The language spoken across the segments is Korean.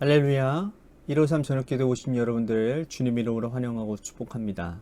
할렐루야. 153 저녁기도 오신 여러분들 주님 이름으로 환영하고 축복합니다.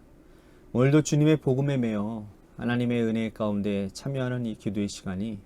오늘도 주님의 복음에 매여 하나님의 은혜 가운데 참여하는 이 기도의 시간이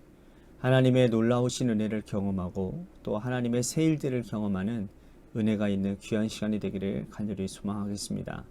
하나님의 놀라우신 은혜를 경험하고 또 하나님의 새 일들을 경험하는 은혜가 있는 귀한 시간이 되기를 간절히 소망하겠습니다.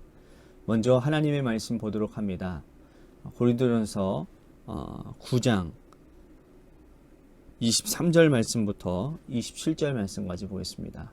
먼저 하나님의 말씀 보도록 합니다. 고린도전서 9장 23절 말씀부터 27절 말씀까지 보겠습니다.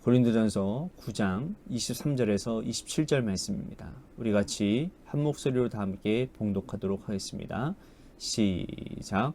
고린도전서 9장 23절에서 27절 말씀입니다. 우리 같이 한 목소리로 다 함께 봉독하도록 하겠습니다. 시작.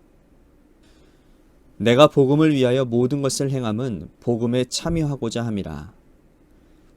내가 복음을 위하여 모든 것을 행함은 복음에 참여하고자 함이라.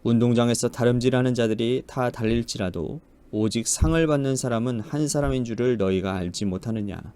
운동장에서 다름질하는 자들이 다 달릴지라도 오직 상을 받는 사람은 한 사람인 줄을 너희가 알지 못하느냐.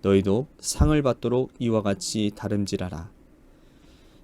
너희도 상을 받도록 이와 같이 다름질하라.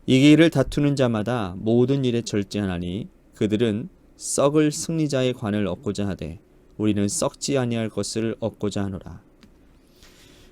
이 일을 다투는 자마다 모든 일에 절제하나니 그들은 썩을 승리자의 관을 얻고자 하되 우리는 썩지 아니할 것을 얻고자 하노라.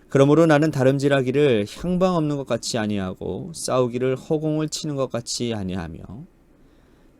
그러므로 나는 다름질하기를 향방 없는 것 같이 아니하고 싸우기를 허공을 치는 것 같이 아니하며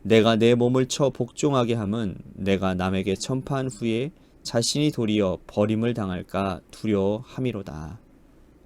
내가 내 몸을 쳐 복종하게 함은 내가 남에게 전파한 후에 자신이 도리어 버림을 당할까 두려워함이로다.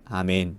아멘.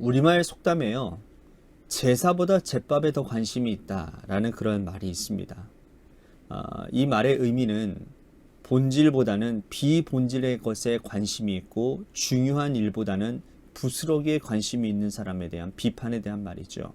우리말 속담에요. 제사보다 제밥에 더 관심이 있다라는 그런 말이 있습니다. 이 말의 의미는 본질보다는 비본질의 것에 관심이 있고 중요한 일보다는 부스러기에 관심이 있는 사람에 대한 비판에 대한 말이죠.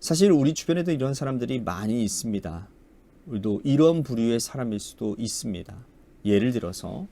사실 우리 주변에도 이런 사람들이 많이 있습니다. 우리도 이런 부류의 사람일 수도 있습니다. 예를 들어서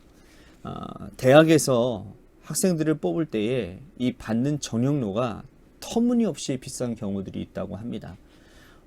대학에서 학생들을 뽑을 때에 이 받는 전형료가 터무니없이 비싼 경우들이 있다고 합니다.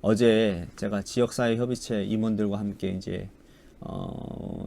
어제 제가 지역사회협의체 임원들과 함께 이제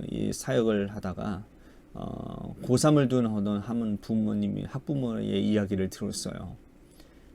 이 사역을 하다가 고3을 둔 어떤 한 부모님이 학부모의 이야기를 들었어요.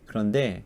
그런데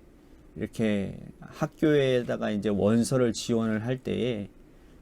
이렇게 학교에다가 이제 원서를 지원을 할 때에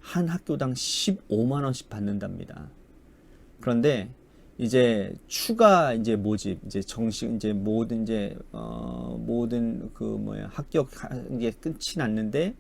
한 학교당 15만 원씩 받는답니다. 그런데 이제 추가 이제 모집 이제 정식 이제 모든 합격 이게 끝이 났는데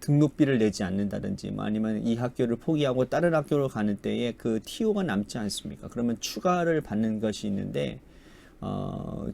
등록비를 내지 않는다든지 아니면 이 학교를 포기하고 다른 학교로 가는 때에 그 TO가 남지 않습니까? 그러면 추가를 받는 것이 있는데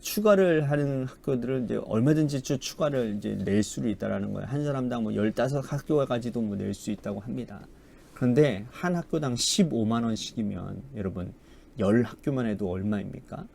추가를 하는 학교들은 이제 얼마든지 추가를 이제 낼 수도 있다라는 거예요. 한 사람당 뭐 15학교까지도 뭐 낼 수 있다고 합니다. 그런데 한 학교당 15만 원씩이면 여러분 10학교만 해도 얼마입니까?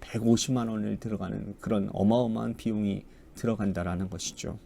150만 원을 들어가는 그런 어마어마한 비용이 들어간다라는 것이죠.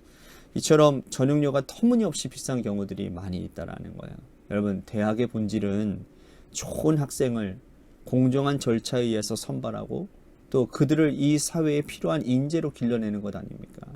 이처럼 전용료가 터무니없이 비싼 경우들이 많이 있다라는 거예요. 여러분, 대학의 본질은 좋은 학생을 공정한 절차에 의해서 선발하고 또 그들을 이 사회에 필요한 인재로 길러내는 것 아닙니까?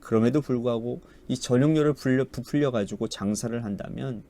그럼에도 불구하고 이 전용료를 부풀려 가지고 장사를 한다면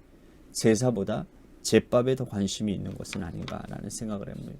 제사보다 제밥에 더 관심이 있는 것은 아닌가라는 생각을 합니다.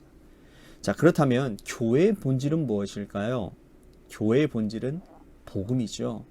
자, 그렇다면 교회의 본질은 무엇일까요? 교회의 본질은 복음이죠.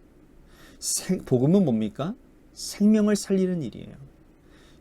복음은 뭡니까? 생명을 살리는 일이에요.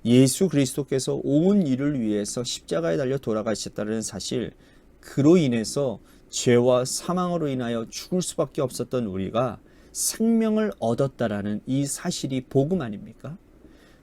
예수 그리스도께서 온 일을 위해서 십자가에 달려 돌아가셨다는 사실, 그로 인해서 죄와 사망으로 인하여 죽을 수밖에 없었던 우리가 생명을 얻었다라는 이 사실이 복음 아닙니까?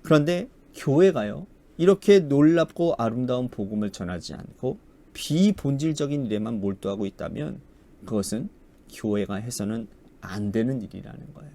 그런데 교회가요, 이렇게 놀랍고 아름다운 복음을 전하지 않고 비본질적인 일에만 몰두하고 있다면 그것은 교회가 해서는 안 되는 일이라는 거예요.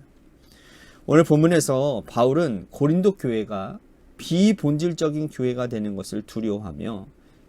오늘 본문에서 바울은 고린도 교회가 비본질적인 교회가 되는 것을 두려워하며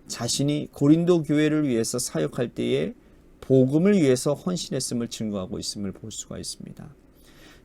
자신이 고린도 교회를 위해서 사역할 때에 복음을 위해서 헌신했음을 증거하고 있음을 볼 수가 있습니다.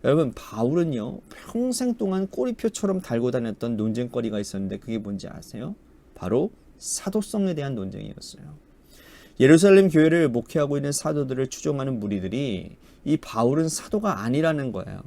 여러분, 바울은요 평생 동안 꼬리표처럼 달고 다녔던 논쟁거리가 있었는데 그게 뭔지 아세요? 바로 사도성에 대한 논쟁이었어요. 예루살렘 교회를 목회하고 있는 사도들을 추종하는 무리들이 이 바울은 사도가 아니라는 거예요.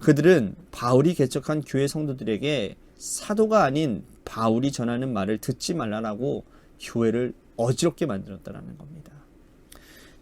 그들은 바울이 개척한 교회 성도들에게 사도가 아닌 바울이 전하는 말을 듣지 말라고 교회를 어지럽게 만들었다는 겁니다.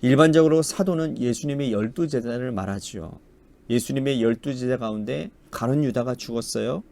일반적으로 사도는 예수님의 12제자를 말하지요. 예수님의 12제자 가운데 가룟 유다가 죽었어요.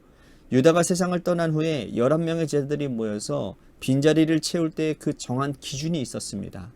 유다가 세상을 떠난 후에 11명의 제자들이 모여서 빈자리를 채울 때 그 정한 기준이 있었습니다.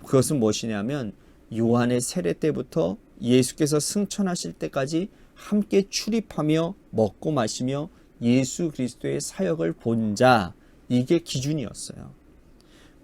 그것은 무엇이냐면 요한의 세례 때부터 예수께서 승천하실 때까지 함께 출입하며 먹고 마시며 예수 그리스도의 사역을 본 자, 이게 기준이었어요.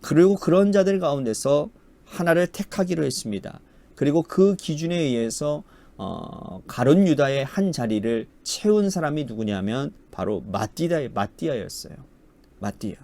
그리고 그런 자들 가운데서 하나를 택하기로 했습니다. 그리고 그 기준에 의해서 가룟 유다의 한 자리를 채운 사람이 누구냐면 바로 마띠아였어요. 마띠아.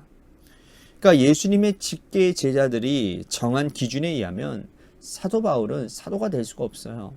그러니까 예수님의 직계 제자들이 정한 기준에 의하면 사도 바울은 사도가 될 수가 없어요.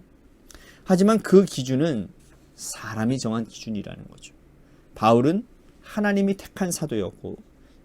하지만 그 기준은 사람이 정한 기준이라는 거죠. 바울은 하나님이 택한 사도였고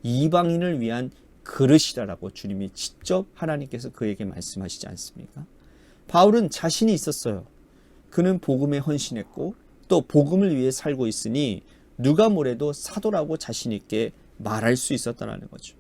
이방인을 위한 그릇이라고 주님이 직접 하나님께서 그에게 말씀하시지 않습니까? 바울은 자신이 있었어요. 그는 복음에 헌신했고 또 복음을 위해 살고 있으니 누가 뭐래도 사도라고 자신 있게 말할 수 있었다는 거죠.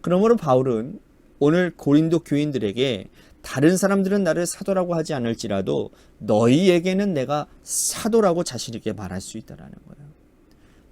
그러므로 바울은 오늘 고린도 교인들에게 다른 사람들은 나를 사도라고 하지 않을지라도 너희에게는 내가 사도라고 자신 있게 말할 수 있다는 거예요.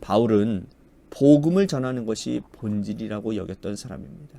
바울은 복음을 전하는 것이 본질이라고 여겼던 사람입니다.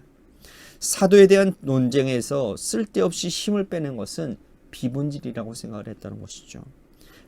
사도에 대한 논쟁에서 쓸데없이 힘을 빼는 것은 비본질이라고 생각을 했다는 것이죠.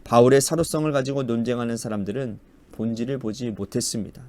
바울의 사도성을 가지고 논쟁하는 사람들은 본질을 보지 못했습니다.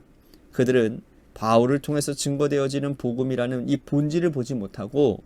그들은 바울을 통해서 증거되어지는 복음이라는 이 본질을 보지 못하고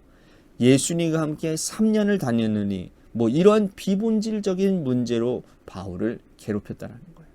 예수님과 함께 3년을 다녔느니 이런 비본질적인 문제로 바울을 괴롭혔다는 거예요.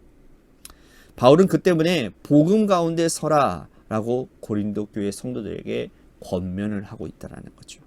바울은 그 때문에 복음 가운데 서라라고 고린도 교회 성도들에게 권면을 하고 있다는 거죠.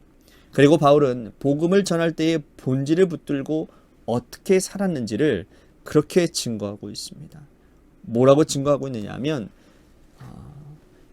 그리고 바울은 복음을 전할 때의 본질을 붙들고 어떻게 살았는지를 그렇게 증거하고 있습니다. 뭐라고 증거하고 있느냐 하면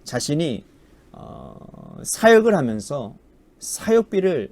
자신이 사역을 하면서 사역비를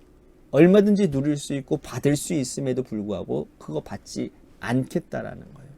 얼마든지 누릴 수 있고 받을 수 있음에도 불구하고 그거 받지 않겠다라는 거예요.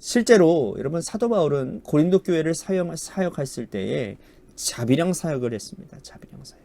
실제로 여러분 사도 바울은 고린도 교회를 사역했을 때에 자비량 사역을 했습니다. 자비량 사역.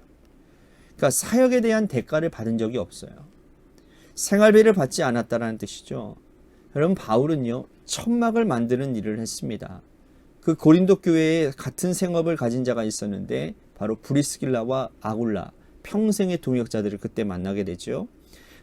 그러니까 사역에 대한 대가를 받은 적이 없어요. 생활비를 받지 않았다는 뜻이죠. 여러분 바울은요 천막을 만드는 일을 했습니다. 그 고린도 교회에 같은 생업을 가진 자가 있었는데 바로 브리스길라와 아굴라, 평생의 동역자들을 그때 만나게 되죠.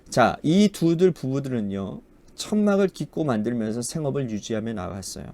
자, 이 두들 부부들은요 천막을 짓고 만들면서 생업을 유지하며 나갔어요.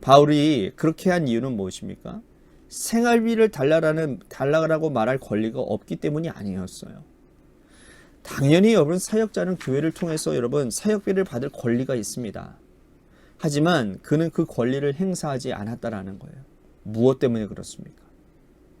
바울이 그렇게 한 이유는 무엇입니까? 생활비를 달라고 말할 권리가 없기 때문이 아니었어요. 당연히 여러분 사역자는 교회를 통해서 여러분 사역비를 받을 권리가 있습니다. 하지만 그는 그 권리를 행사하지 않았다라는 거예요. 무엇 때문에 그렇습니까?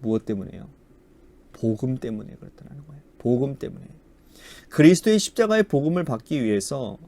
무엇 때문에요? 복음 때문에 그렇다는 거예요. 복음 때문에. 그리스도의 십자가의 복음을 받기 위해서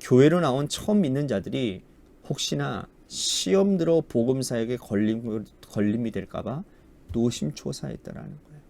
교회로 나온 처음 믿는 자들이 혹시나 시험 들어 복음 사역에 걸림이 될까봐 노심초사했다라는 거예요.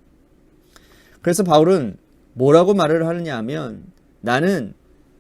그래서 바울은 뭐라고 말을 하느냐 하면 나는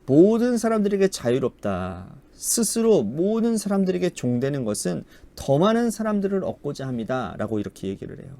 모든 사람들에게 자유롭다. 스스로 모든 사람들에게 종되는 것은 더 많은 사람들을 얻고자 합니다. 라고 이렇게 얘기를 해요.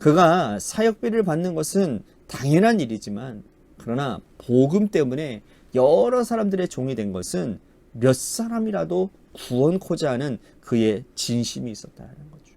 그가 사역비를 받는 것은 당연한 일이지만 그러나 복음 때문에 여러 사람들의 종이 된 것은 몇 사람이라도 구원코자 하는 그의 진심이 있었다는 거죠.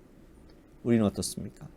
우리는 어떻습니까?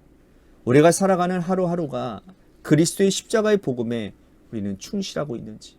우리가 살아가는 하루하루가 그리스도의 십자가의 복음에 우리는 충실하고 있는지,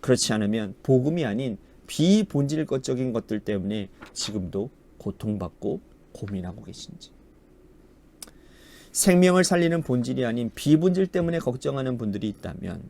그렇지 않으면 복음이 아닌 비본질적인 것들 때문에 지금도 고통받고 고민하고 계신지, 생명을 살리는 본질이 아닌 비본질 때문에 걱정하는 분들이 있다면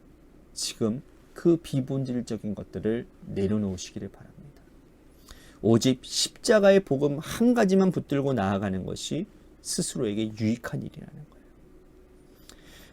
지금 그 비본질적인 것들을 내려놓으시기를 바랍니다. 오직 십자가의 복음 한 가지만 붙들고 나아가는 것이 스스로에게 유익한 일이라는 거예요.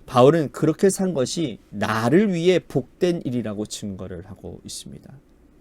바울은 그렇게 산 것이 나를 위해 복된 일이라고 증거를 하고 있습니다.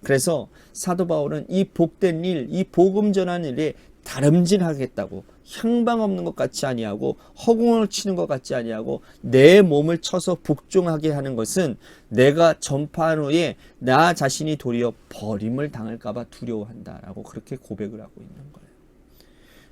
그래서 사도 바울은 이 복된 일, 이 복음 전하는 일에 다름질하겠다고, 향방 없는 것 같지 아니하고 허공을 치는 것 같지 아니하고 내 몸을 쳐서 복종하게 하는 것은 내가 전파한 후에 나 자신이 도리어 버림을 당할까 봐 두려워한다라고 그렇게 고백을 하고 있는 거예요.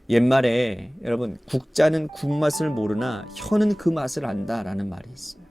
옛말에 여러분 국자는 국맛을 모르나 혀는 그 맛을 안다라는 말이 있어요.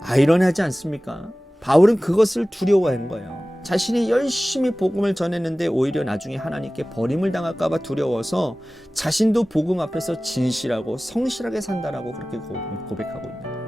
아이러니하지 않습니까? 바울은 그것을 두려워한 거예요. 자신이 열심히 복음을 전했는데 오히려 나중에 하나님께 버림을 당할까 봐 두려워서 자신도 복음 앞에서 진실하고 성실하게 산다라고 그렇게 고백하고 있는 거예요.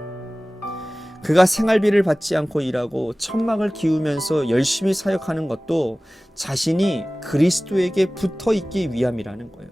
그가 생활비를 받지 않고 일하고 천막을 기우면서 열심히 사역하는 것도 자신이 그리스도에게 붙어 있기 위함이라는 거예요.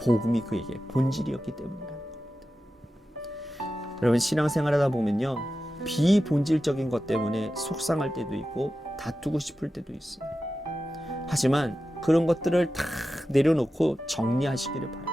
복음이 그에게 본질이었기 때문이라는 겁니다. 여러분, 신앙생활하다 보면요, 비본질적인 것 때문에 속상할 때도 있고 다투고 싶을 때도 있어요. 하지만 그런 것들을 다 내려놓고 정리하시기를 바랍니다.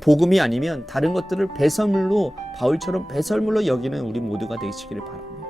복음이 아니면 다른 것들을 배설물로, 바울처럼 배설물로 여기는 우리 모두가 되시기를 바랍니다.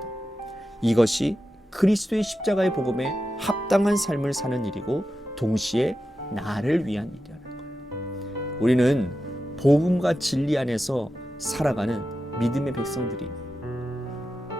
이것이 그리스도의 십자가의 복음에 합당한 삶을 사는 일이고 동시에 나를 위한 일이라는 거예요. 우리는 복음과 진리 안에서 살아가는 믿음의 백성들이니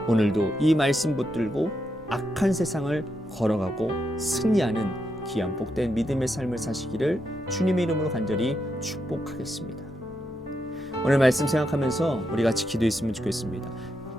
오늘도 이 말씀 붙들고 악한 세상을 걸어가고 승리하는 귀한 복된 믿음의 삶을 사시기를 주님의 이름으로 간절히 축복하겠습니다. 오늘 말씀 생각하면서 우리 같이 기도했으면 좋겠습니다.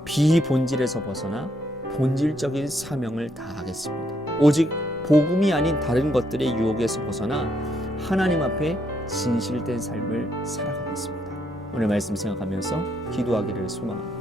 비본질에서 벗어나 본질적인 사명을 다하겠습니다. 오직 복음이 아닌 다른 것들의 유혹에서 벗어나 하나님 앞에 진실된 삶을 살아가겠습니다. 오늘 말씀 생각하면서 기도하기를 소망합니다.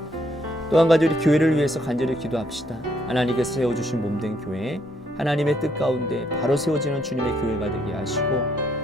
또 한 가지 우리 교회를 위해서 간절히 기도합시다. 하나님께서 세워주신 몸된 교회에 하나님의 뜻 가운데 바로 세워지는 주님의 교회가 되게 하시고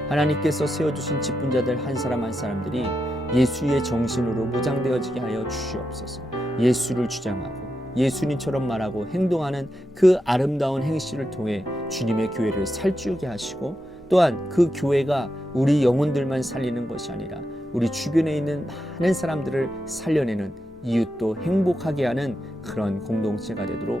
하나님께서 세워주신 직분자들 한 사람 한 사람들이 예수의 정신으로 무장되어지게 하여 주시옵소서. 예수를 주장하고 예수님처럼 말하고 행동하는 그 아름다운 행실을 통해 주님의 교회를 살찌우게 하시고 또한 그 교회가 우리 영혼들만 살리는 것이 아니라 우리 주변에 있는 많은 사람들을 살려내는 이웃도 행복하게 하는 그런 공동체가 되도록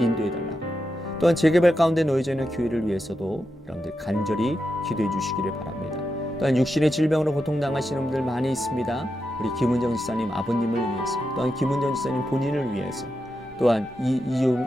인도해달라고, 또한 재개발 가운데 놓여져 있는 교회를 위해서도 여러분들 간절히 기도해 주시기를 바랍니다. 또한 육신의 질병으로 고통당하시는 분들 많이 있습니다. 우리 김은정 지사님 아버님을 위해서, 또한 김은정 지사님 본인을 위해서, 또한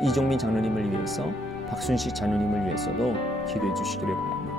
이종민 장로님을 위해서, 박순식 장로님을 위해서도 기도해 주시기를 바랍니다.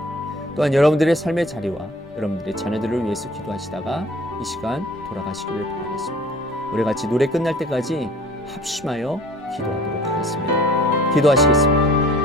또한 여러분들의 삶의 자리와 여러분들의 자녀들을 위해서 기도하시다가 이 시간 돌아가시기를 바라겠습니다. 우리 같이 노래 끝날 때까지 합심하여 기도하도록 하겠습니다. 기도하시겠습니다.